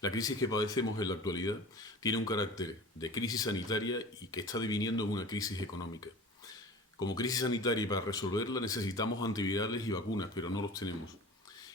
La crisis que padecemos en la actualidad tiene un carácter de crisis sanitaria y que está deviniendo en una crisis económica. Como crisis sanitaria y para resolverla necesitamos antivirales y vacunas, pero no los tenemos.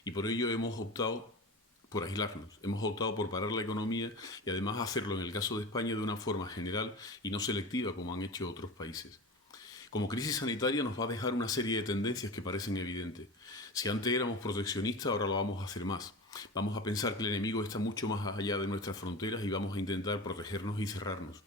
Y por ello hemos optado por aislarnos, hemos optado por parar la economía y además hacerlo en el caso de España de una forma general y no selectiva como han hecho otros países. Como crisis sanitaria nos va a dejar una serie de tendencias que parecen evidentes. Si antes éramos proteccionistas, ahora lo vamos a hacer más. Vamos a pensar que el enemigo está mucho más allá de nuestras fronteras y vamos a intentar protegernos y cerrarnos.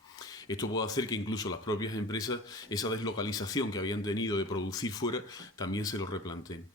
Esto puede hacer que incluso las propias empresas, esa deslocalización que habían tenido de producir fuera, también se lo replanteen.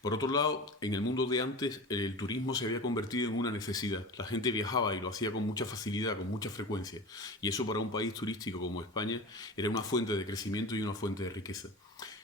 Por otro lado, en el mundo de antes, el turismo se había convertido en una necesidad. La gente viajaba y lo hacía con mucha facilidad, con mucha frecuencia. Y eso para un país turístico como España era una fuente de crecimiento y una fuente de riqueza.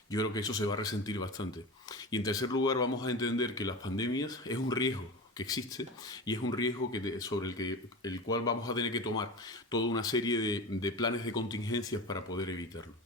Yo creo que eso se va a resentir bastante. Y en tercer lugar, vamos a entender que las pandemias es un riesgo que existe y es un riesgo sobre el cual vamos a tener que tomar toda una serie de planes de contingencias para poder evitarlo.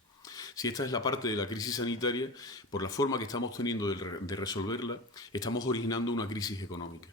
Si esta es la parte de la crisis sanitaria, por la forma que estamos teniendo de resolverla, estamos originando una crisis económica.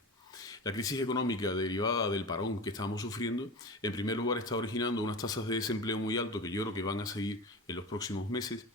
La crisis económica derivada del parón que estamos sufriendo, en primer lugar está originando unas tasas de desempleo muy altas que yo creo que van a seguir en los próximos meses.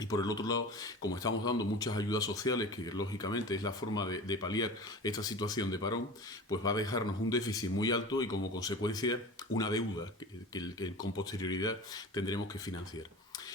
Y por el otro lado, como estamos dando muchas ayudas sociales, que lógicamente es la forma de paliar esta situación de parón, pues va a dejarnos un déficit muy alto y como consecuencia una deuda que con posterioridad tendremos que financiar.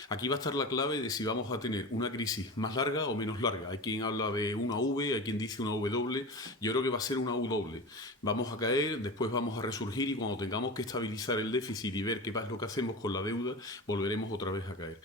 Aquí va a estar la clave de si vamos a tener una crisis más larga o menos larga. Hay quien habla de una V, hay quien dice una W. Yo creo que va a ser una W. Vamos a caer, después vamos a resurgir y cuando tengamos que estabilizar el déficit y ver qué es lo que hacemos con la deuda, volveremos otra vez a caer.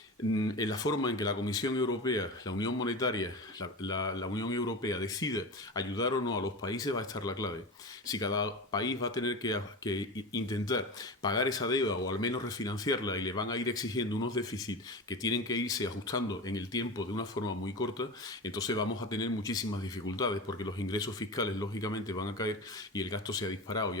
En la forma en que la Comisión Europea, la Unión Monetaria, la Unión Europea decida ayudar o no a los países va a estar la clave. Si cada país va a tener que intentar pagar esa deuda o al menos refinanciarla y le van a ir exigiendo unos déficits que tienen que irse ajustando en el tiempo de una forma muy corta, entonces vamos a tener muchísimas dificultades porque los ingresos fiscales lógicamente van a caer y el gasto se ha disparado y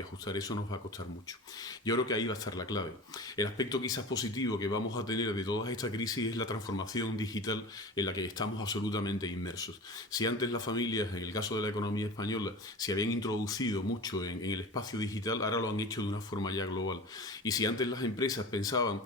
ajustar eso nos va a costar mucho. Yo creo que ahí va a estar la clave. El aspecto quizás positivo que vamos a tener de toda esta crisis es la transformación digital en la que estamos absolutamente inmersos. Si antes las familias, en el caso de la economía española, se habían introducido mucho en el espacio digital, ahora lo han hecho de una forma ya global. Y si antes las empresas pensaban,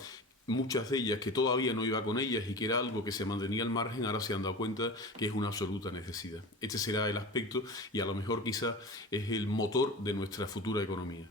muchas de ellas, que todavía no iba con ellas y que era algo que se mantenía al margen, ahora se han dado cuenta que es una absoluta necesidad. Este será el aspecto y a lo mejor quizás es el motor de nuestra futura economía.